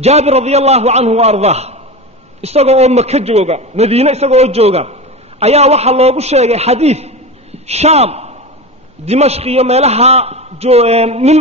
jaabir radiyallahu anhu wa ardaah isagoo Makka jooga Madiina isagoo jooga ayaa waxa loogu sheegay xadiis Shaam Dimashq iyo meelaha min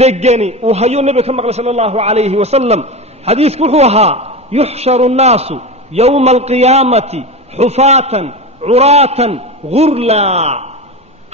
degani oo hayo nabi ka maqlay sallallahu alayhi wa sallam xadiisku wuxuu ahaa yuhsharu an-naasu yawma al-qiyamati hufatan uratan ghurla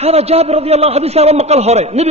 hada Jaabir radiyallahu anhu xadiiska ma qal hore nabi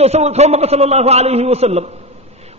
sallallahu alayhi wa sallam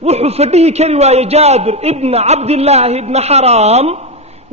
wuxuu fadhiyi kari waaye Jaabir ibn Abdullah ibn Haram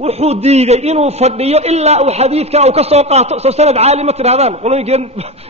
wuxuu diiday inuu fadhiyo ilaa uu xadiiska uu ka soo qaato soo sanad caalima tiraadaan qoloyinka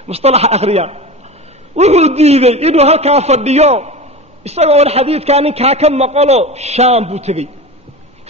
mustalaha akhriya wuxuu diiday inuu halka fadhiyo isagoo xadiiska ninka ka maqalo Shaam buu tagay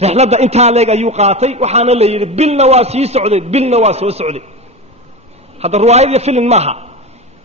rixlada inta leeg ayuu qaatay waxaana la yiri bilna waa sii socday bilna waa soo socday hada riwaayada film maaha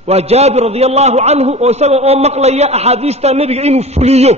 waa Jaabir radiyallahu anhu oo isagoo maqlaya ahadiista nabiga inuu fuliyo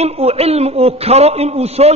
in uu ilmu uu karo in uu soo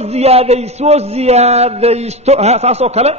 ziyaadaysto saasoo kale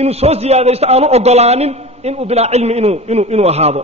inuu soo ziyaadaysto aanu ogolaanin in uu bila ilmi inuu ahaado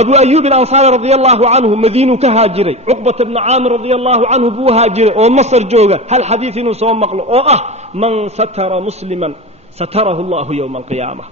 Abu Ayyub al-Ansari radiyallahu anhu Madiinu ka haajiray Uqbah ibn Amir radiyallahu anhu buu haajiray oo Masar jooga hal xadiis inuu soo maqlo oo ah man satara musliman satarahu Allah yawm al-qiyamah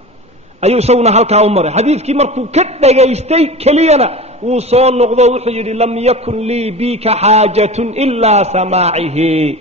ayuu isaguna halka u maray xadiiskii markuu ka dhageystay kaliyana wuu soo noqdo wuxuu yiri lam yakun li bika haajatun illa samaa'ihi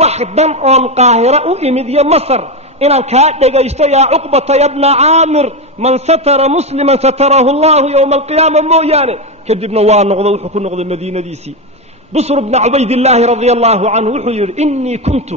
wahdan on qaahira u imid ya Masar inaan ka dhageysto ya Uqbah ibn Amir man satara musliman satarahu Allah yawm al-qiyamah mooyaane kadibna waa noqdo wuxuu ku noqday Madiinadiisii Busr ibn Ubaydillah radiyallahu anhu wuxuu yiri inni kuntu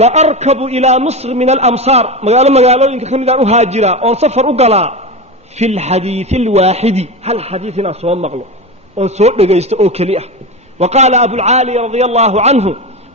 la arkabu ila Misr min al-amsar magaalooyinka kamid ah u haajira oo safar u galaa fil hadith al-wahidi hal hadithina soo maqlo oo soo dhageysto oo kali ah وقال أبو العالي رضي الله عنه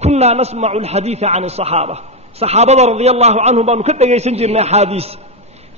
كنا نسمع الحديث عن الصحابة صحابة رضي الله عنهم بانو كدغي سنجرنا حديث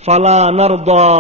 فلا نرضى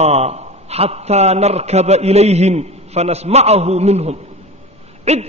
حتى نركب إليهم فنسمعه منهم عد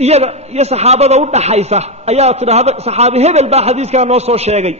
يا صحابة ودحايسة ayaa tiraahdo saxaabi hebel baa xadiiska noo soo sheegay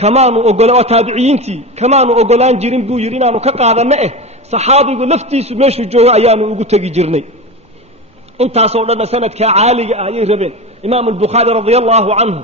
kamaanu ogolaa taabiciinti kamaanu ogolaan jirin buu yiri inaanu ka qaadano saxaabigu laftiisu meeshu jooga ayaanu ugu tagi jirnay intaas oo dhan sanadka caaliga ah ayay rabeen imaam al-Bukhari radiyallahu anhu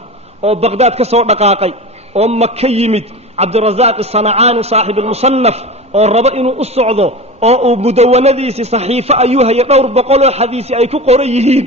oo Baghdad ka soo dhaqaaqay oo Makka yimid Abdurrazzaq as-Sana'ani saaxib al-Musannaf oo raba inuu u socdo oo uu mudawanadiisi saxiifa ayuu hayo dhowr boqol oo xadiis ay ku qoran yihiin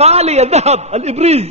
qaali dhahab al-ibriz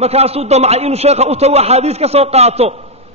markaasuu damcay inuu sheekha u tago xadiis ka soo qaato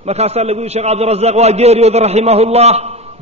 markaasaa lagu yiri sheekh Abdurrazzaq waa geeriyooday rahimahullah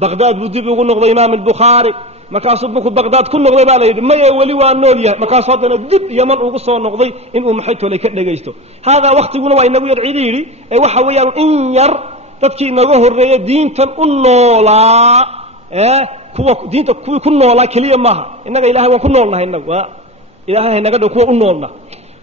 Baghdad buu dib ugu noqday imaam al-Bukhari markaasuu buku Baghdad ku noqday baa la yiri ma wali waa nool yahay markaas hadana dib Yaman ugu soo noqday inuu maxay toolay ka dhageysto hada waqtiguna waa inagu yar ciidiri ee waxa weeyaan in yar dadkii naga horeeyay diintan u noolaa kuwa diinta kuwa ku noolaa kaliya maaha inaga Ilaahay waan ku noolnahay inaga waa Ilaahay naga dhaw kuwa u noolna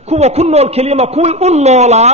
kuwa ku nool kaliya ma kuwa u noolaa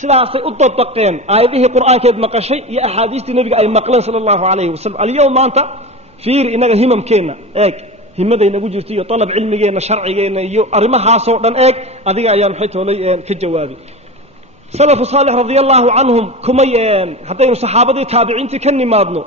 sidaasay u dabaqeen aayadihii quraankeed maqashay iyo ahadiistii nabiga ay maqleen sallallahu alayhi wasallam al-yawm maanta fiir inaga himamkeena eeg himadayna ugu jirto iyo talab cilmigeena sharcigeena iyo arimahaas oo dhan eeg adiga ayaan waxay toolay ka jawaabi salafu salih radiyallahu anhum kumayeen hadaynu saxaabadii taabiciintii ka nimaadno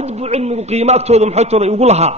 adbu cilmigu qiimaadtooda maxay toolay ugu lahaa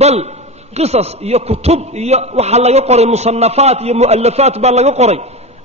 bal qisas iyo kutub iyo waxa laga qoray musannafaat iyo muallafaat baa laga qoray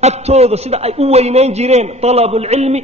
agtooda sida ay u weynayn jireen talabul ilmi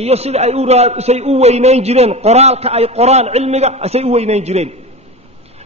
iyo sida ay u weynayn jireen qoraalka ay qoraan cilmiga asay u weynayn jireen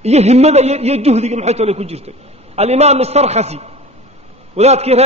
iyo himada iyo juhdiga maxay toolay ku jirto al-imam as-Sarkhasi wadaadkii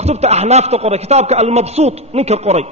kutubta ahnaafta qoray kitaabka al-Mabsuut ninka qoray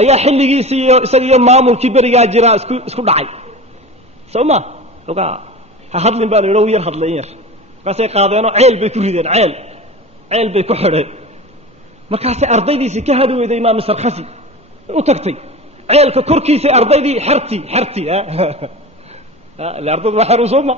ayaa xilligiisii isaga maamulkii bariga jira isku dhacay sawma oga hadlin baa leeyahay yar hadlay yar kaasay qaadeen ceel bay ku rideen ceel bay ku xireen markaasay ardaydiisi ka hadweeday imaam Sarkhasi u tagtay ceelka korkiisa ardaydii xirti la ardaydu waxa rusuma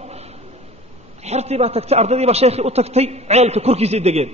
xirti baa tagtay ardaydii baa sheekhi u tagtay ceelka korkiisa degeen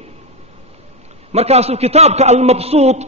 markaasuu kitaabka al-Mabsuut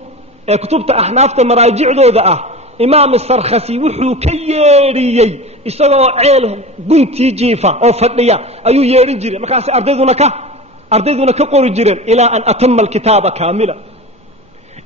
ee kutubta ahnaafta maraajicdooda ah imaam Sarkhasi wuxuu ka yeeriyay isagoo ceel guntii jiifa oo fadhiya ayuu yeerin jiray markaas ardayduna ka qori jireen ilaa an atamma al-kitaaba kaamila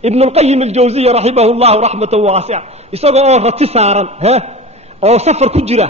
ibn al-Qayyim al-Jawziyya rahimahullah rahmatan wasi'a isagoo rati saaran oo safar ku jira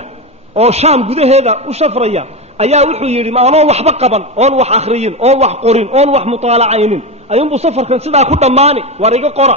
oo Shaam gudaheeda u safraya ayaa wuxuu yidhi ma anoon waxba qaban oon wax akhriyin oon wax qorin oon wax mutaalacaynin ayuunbuu safarkan sidaa ku dhammaani war iga qora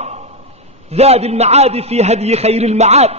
zaad ilmacaadi fii hadyi khayri ilmacaad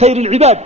khayri ilcibaad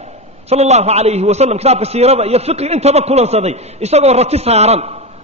sala allahu calayhi wasalam kitaabka siirada iyo fiqiga intaba kulansaday isagoo rati saaran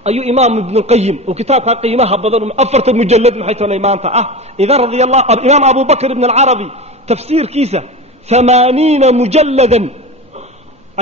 ayuu imaam ibnulqayim uu kitaabkaa qiimaha badan 4 mujallad maxay tolay maanta ah idan radiyallahu imaam abu bakr ibn alcarabi tafsiirkiisa 80 mujalladan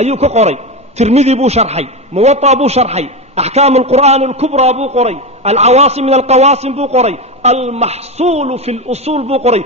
ayuu ku qoray tirmidhi buu sharxay muwatta buu sharxay أحكام القرآن الكبرى بو قري العواصم من القواسم بو قري المحصول في الأصول بو قري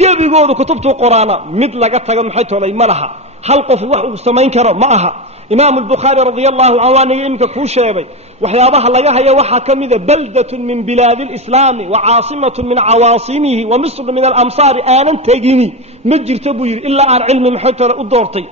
جبي قولوا كتبتوا قرانا مثل قطة محيطه لي ملها حلقه في وحو سمين كرا معها إمام البخاري رضي الله عنه يمك كوشيبي وحيابها لقاها يوحى كمذا بلدة من بلاد الإسلام وعاصمة من عواصمه ومصر من الأمصار آنا تجيني مجر تبوير إلا عن علم محيطه لأدورتي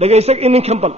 لقيسك إن كمبل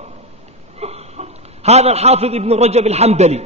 هذا الحافظ ابن رجب الحنبلي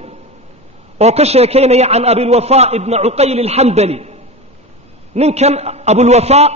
وكشيكين عن أبي الوفاء ابن عقيل الحنبلي ننكن أبو الوفاء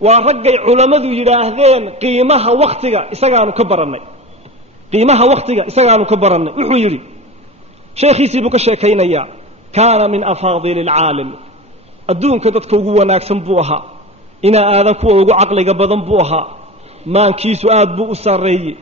ورقي علماء يراهدين قيمها وقتها إساقانو كبرنا قيمها وقتها إساقانو كبرنا وحيري شيخي سيبك شيكين كان من أفاضل العالم الدون كدتك وقوة ناكسن بوها إنا آذنك وقوة عقلك بدن بوها ما كيسو آد بو أساري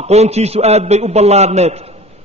aqoontiisu aad bay u ballaarneed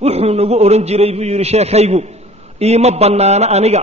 wuxuu nagu oran jiray buu yiri sheekaygu iima banaana aniga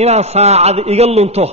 inaan saacad iga lunto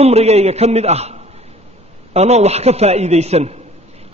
umrigayga kamid ah anoo wax ka faa'iideysan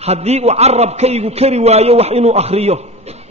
hadii uu carabkaygu kari waayo wax inuu akhriyo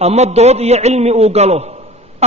ama dood iyo cilmi uu galo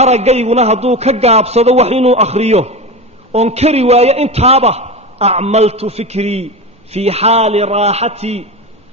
aragayguna haduu ka gaabsado wax inuu akhriyo on kari waayo intaaba a'maltu fikri fi hali raahati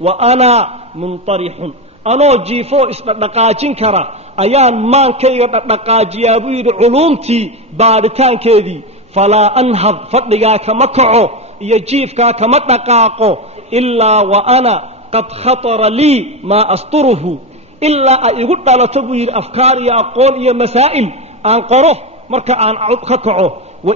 wa ana muntarihun anoo jiifo isdhaqaajin kara ayaan maankayga dhaqaajiyaa buu yidhi culuumtii baaritaankeedii falaa anhad fadhigaa kama kaco iyo jiifkaa kama dhaqaaqo ilaa wa ana qad khatara lii maa asturuhu ilaa ay igu dhalato buu yidhi afkaar iyo aqoon iyo masaa'il aan qoro marka aan ka kaco wa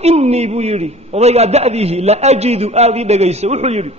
innii buu yidhi odaygaa da'diihi la ajidu aadii dhegayso wuxuu yidhi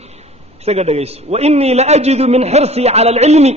isaga dhegayso wa innii la ajidu min xirsii cala alcilmi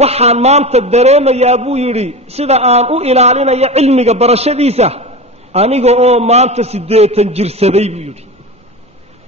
waxaan maanta dareemayaa buu yidhi sida aan u ilaalinayo cilmiga barashadiisa aniga oo maanta 80 jirsaday buu yidhi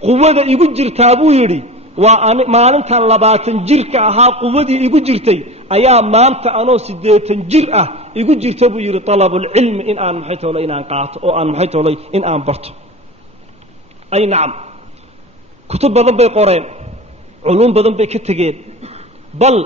quwada igu jirtaa buu yidhi waa maalintan 20 jirka ahaa quwadii igu jirtay ayaa maanta anoo 80 jir ah igu jirta buu yidhi talabul cilmi in aan maxay toolay in aan qaato oo aan maxay toolay in aan barto ay naam kutub badan bay qoreen culum badan bay ka tageen bal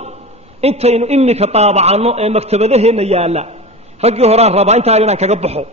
intaynu imika taabacano ee maktabadaheena yaala ragii horaan rabaa inta inaan kaga baxo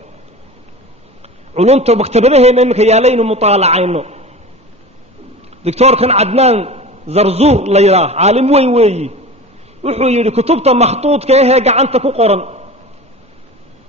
culumta maktabadaheena imika yaala inuu mutaalacayno دكتور كان عدنان زرزور ليراه عالم وين وي wuxuu yiri kutubta makhtuudka ee gacanta ku qoran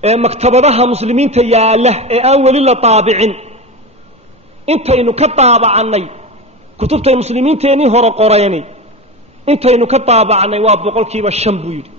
ee maktabadaha muslimiinta yaala ee aan wali la taabicin intaynu ka taabacanay kutubta muslimiinteeni hore qorayni intaynu ka taabacanay waa 5% buu yiri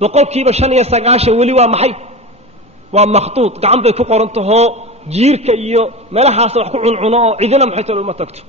5% wali waa maxay waa makhtuud gacan bay ku qoran tahay jiirka iyo meelahaas wax ku cuncuno oo cidina maxay tahay uma tagto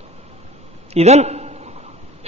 idan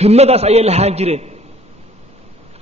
himmadaas ay lahaan jireen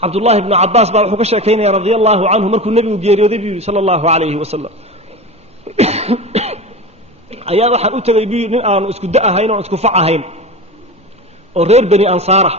Abdullah ibn Abbas baa wuxuu ka sheekeynay radiyallahu anhu markuu nabigu geeriyooday bi sallallahu alayhi wa sallam ayaa waxaan u tagay bi nin aan isku da'ahayn oo isku facahayn oo reer bani ansaara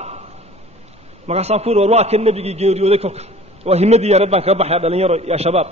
markaasaan ku yiri waa kan nabiga geeriyooday kolka waa himmadii yar baan ka baxay dhalinyaro ya shabaab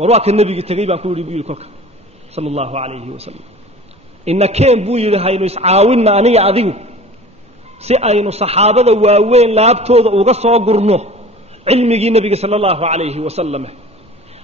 وراك النبي تقريبا كل يقول كوك صلى الله عليه وسلم إن كان بوي هاينو يسعاونا أني عذيو سأينو صحابة واوين لابتوض وقصوا قرنو علمي النبي صلى الله عليه وسلم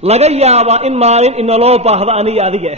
لغا يابا إن مالين إن الله باهضا أني عذيو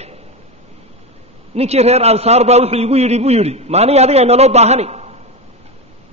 نكي رير أنصار باوحي يقول ما أني عذيو إن الله باهني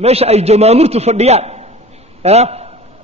ماشي أي جمامر تفرديات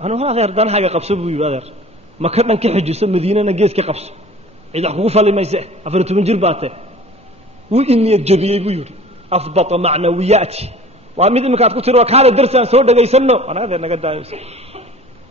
أنا هذا يردان حاجة قبسه بوي هذا ما كنا كحجوس المدينة نجيس كقفص إذا خوفا لما يسه أفرت من جرباته وإني الجبيه بيوري أضبط معنوياتي وعميد إنك هتقول لك هذا الدرس أنا سود جاي سنه أنا هذا أنا قد دايس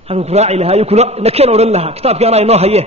هذا كراعي لها يكون نكين أورن لها كتاب كان أنا هيه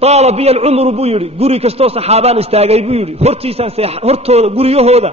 طال بي العمر بيوري جوري كستو صحابان استاجي بيوري هرتي سان سيح هرتو جوريه هذا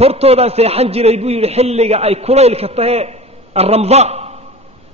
هرتو ذا سيحن جري بيوري حلقة أي كليل كته الرمضاء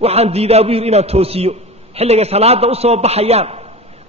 waxaan diidaa buu yiri inaan toosiyo xilliga salaada u soo baxayaan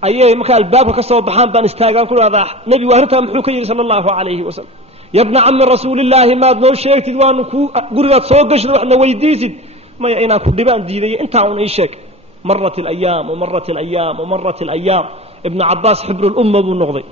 ayay marka albaabka ka soo baxaan baan istaagaan ku dhaadaa nabi waarta muxuu ka yiri sallallahu alayhi wasallam yabna ammi rasuulillahi ma adnoo sheegtid waan ku gurigaad soo gashdo waxna weydiisid ma inaan ku dhibaan diiday inta uu ii sheeg مرت الأيام ومرت الأيام ومرت الأيام ابن عباس حبر الأمة بو نقضي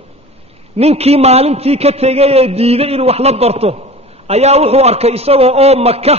ninkii maalintii ka tagay diiday inuu wax la barto ayaa wuxuu arkay isagoo oo Makka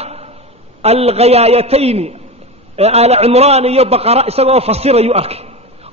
al-ghayayatayn ala Imran iyo Baqara isagoo fasirayo arkay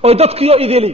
oo dadkiyo idili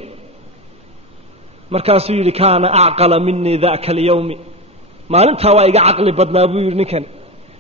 markaasuu yiri kaana aqala minni dhaaka al-yawm maalinta waa iga aqli badnaa buu yiri ninkan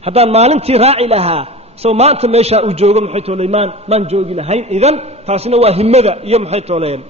haddaan maalintii raaci lahaa soo maanta meesha uu joogo maxay toolaymaan man joogi lahayn idan taasina waa himada iyo maxay toolayeen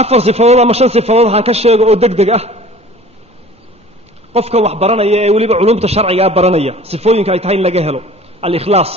afar sifadood ama shan sifadood han ka sheego oo degdeg ah qofka wax baranaya ee waliba culumta sharciga baranaya sifooyinka ay tahay in laga helo al-ikhlas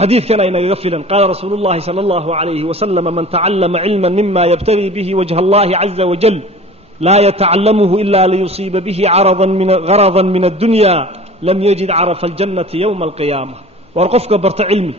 حديث كان إنه غفلا قال رسول الله صلى الله عليه وسلم من تعلم علما مما يبتغي به وجه الله عز وجل لا يتعلمه إلا ليصيب به غرضا من الدنيا لم يجد عرف الجنة يوم القيامة ورقفك برت علمي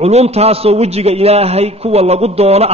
علوم تاسو وجهك إلهي كو الله قدونا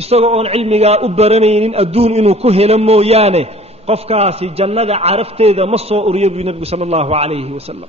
استغعون علمك أبرنين أدون إنه كهل مويانه قفكاسي جنة عرفت إذا مصر أريد النبي صلى الله عليه وسلم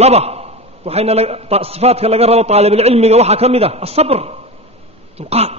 لبا وحين صفاتك لقرب طالب العلم وحا كمده الصبر تلقات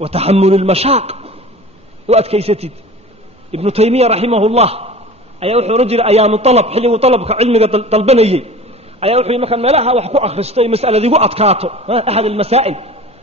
وتحمل المشاق وأتكيستد ابن تيمية رحمه الله أيوحي رجل أيام الطلب حلو طلبك علمك طلبني أيوحي مكان ملاها وحكو أخرستي مسألة ذي أتكاته أحد المسائل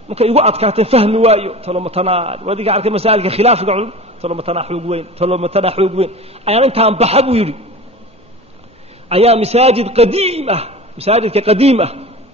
ممكن يقول أتكاته فهم وايو تلو متناعد وذي قاعدك مسائل خلاف قعل تلو متناحوق وين تلو متناحوق وين أيام انت عم بحبو يري أيام مساجد قديمة مساجد قديمة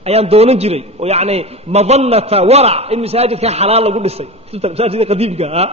أيام دون جري ويعني مظنة ورع المساجد كان حلال أقول لسي مساجد قديمة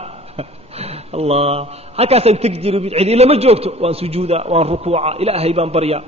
الله هكذا تقدر بالعيد إلا ما جوكته وان سجودا وان ركوعا إلى أهيبان بريا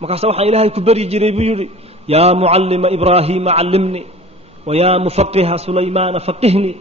ما كان سوحا إلهي كبري جري بيولي يا معلم إبراهيم علمني ويا مفقه سليمان فقهني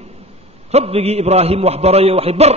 ربي إبراهيم وحبري وحبر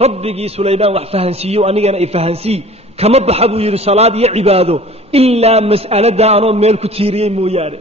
ربي سليمان وحفهنسي وأنينا إفهنسي كما بحبوا يري صلاة عباده إلا مسألة دانو ميل كتيرين موياني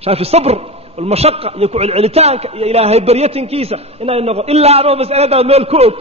شايف الصبر والمشقة يكون العلتانك يا إلهي بريتين كيسة إنه إلا أنه مسألة دانو ميل كوك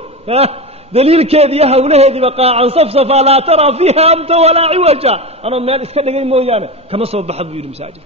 دليل كذي يهونه هذه بقى عن صفصفة لا ترى فيها أمت ولا عوجة أنا ميل إسكالي موياني كما صوب بحبوا يري مساجد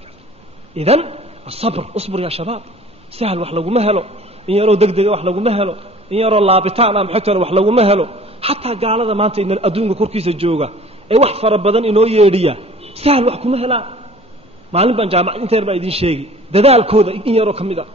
إذن الصبر اصبر يا شباب سهل وحلقوا مهلو إن يروا دقدق وحلقوا مهلو إن يروا اللابتان محتر وحلقوا مهلو حتى قال هذا ما أنت إن الأدون كوركيس الجوجا أي واحد فرب بدن إنه يريا سهل وحكم هلا معلم بن جامع أنت يربى يدين شيء ده الكود إن يروا كم ده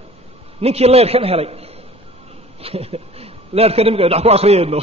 نيكي الله يركن هلاي لا يركن مقعد يدعكوا آخرين إنه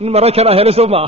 المرة كنا هلا سوما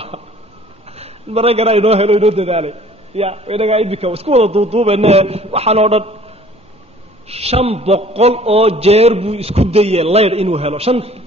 المرة كنا إنه هلا إنه ده عليه يا وإذا قاعد بك وسكول الضوضوب إنه وحنورد شن بقول أو جرب إسكودية الله إنه هلا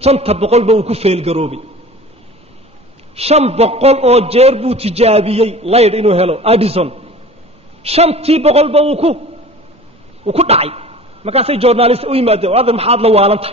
شن تبقول بوكفيل جروبي شن بقول أو جرب تجابيي الله إنه هلا أديسون شن تي بقول وكو داعي ما كان سي جورناليست أو يماده هذا محاضر لوالنت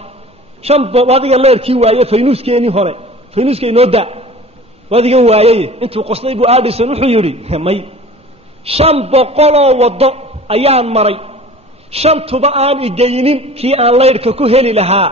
شن وهذا الله يركي وايه فينوس كيني هراء فينوس كي نودا وهذا وايه أنت قصني بو أديسون وحيوري ماي شن بقول وضع أيان مري شن تبعان إجينين كي الله يركو هلي لها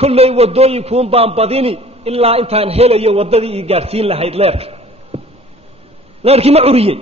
كل يودو يكون بامباديني إلا إنتان هلا يوددي يقارسين لهاي لاركي ما عريي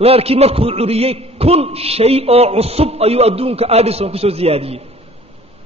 لاركي مركو عريي كل شيء عصب أيو أدونك آديسون كسو زيادية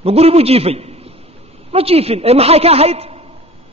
نقول مجيفي مجيفين ما حيكا هيد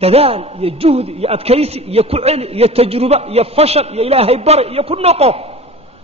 تدال يا جهد يا أتكيسي يا كعل يا تجربة يا فشل يا إلهي برء يا كل نقو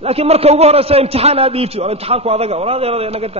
لكن مركو غورسا امتحان هاديفتي ولا امتحانكو هذا ولا أنا قلت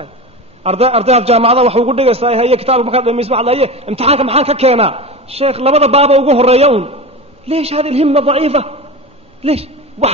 أرداء الجامعة وحقول لك هي كتاب مكتب يسمع على امتحانك محاك كينا الشيخ لبدا بابا وجوه الريون ليش هذه الهمة ضعيفة ليش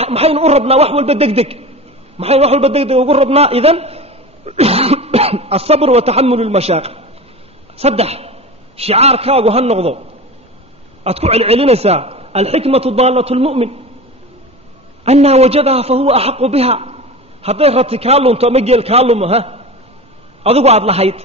محين قربنا وحول بدقدق محين وحول بدقدق وقربنا إذن الصبر وتحمل المشاق صدح شعار كاغو هالنغضو أتكوع العلنسة الحكمة ضالة المؤمن أنها وجدها فهو أحق بها هذا رتكالهم تمجي الكالهم ها adigu aad lahayd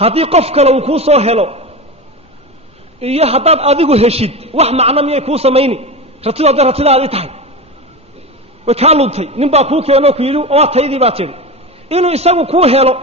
hadii qof kale uu ku soo helo iyo hadaad adigu heshid wax macna miyay ku sameeyni ratidaadi tahay وكالونتي نبا كوك ينو كيلو أو تيدي باتين إنه يسوي كوهلو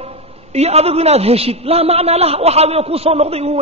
يأذقنا هشيد لا معنى لها وحاول يكوسو نقضي هو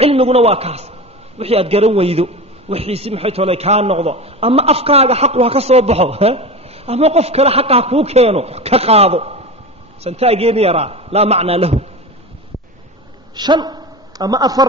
علم جنواكاس وحي أتقرن ويدو وحي سمحت ولا كان نقضه أما أفكار حق وهكسوبحه ها أما قف كلا حق كوك ينو كقاضو سنتاجين يرى لا معنى له شن أما أفر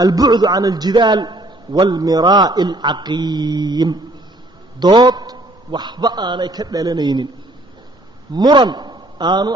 البعد عن الجدال والمراء العقيم دوت وحبا أنا كدلنين مرن آنو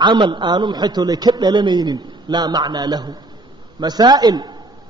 عمل آنو محيطو لي كدلنين لا معنى له مسائل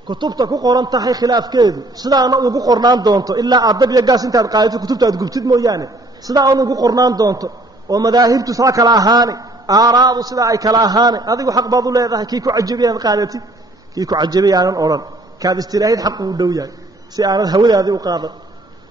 كتبتك قران تحي خلاف كيدو سدا أنا ugu qornaan doonto ilaa adab iyo gaas inta qaadato kutubta aad gubtid mooyaane sida aan ugu qornaan doonto oo madaahibtu saa kala ahaan aaraadu sida ay kala ahaan adigu xaq baad u leedahay kii ku cajibiyan qaadati kii ku cajibiyan oran kaad istiraahid xaq u dhow yahay si aanad hawadaadi u qaado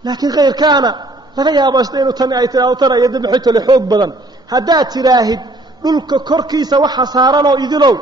laakiin khayr kaana laga yaabo inuu tan ay tiraahdo tan ay dib xigto le xoog badan hadaa tiraahid dhulka korkiisa waxa saaran oo idilow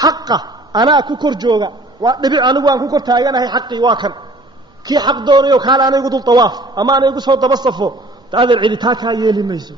xaqa ana ku kor jooga waa dhibi anigu aan ku kor taaganahay xaqi waa kan kii xaq doonayo kala anigu dul tawaaf ama anigu soo dabasafo taadar cidita ka yeelimayso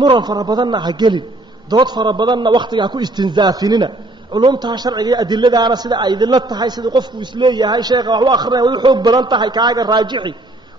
muran farabadanna ha gelin dood farabadanna waqtiga ku istinzaafinina علومتها شرعية أدلة أنا سيدا أيدلة تهاي سيدا قف وإسلية هاي شيخ وحو آخرين ويحوق بدن تهاي كاقا راجحي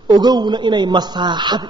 وقونا إني مساحة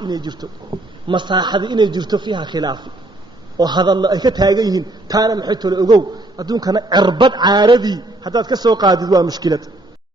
إني جرتو فيها خلافي وهذا الله أيتتاقيهن تانا محيطو لأقو أدون كان عربد عاردي حتى تكسو قادد مشكلة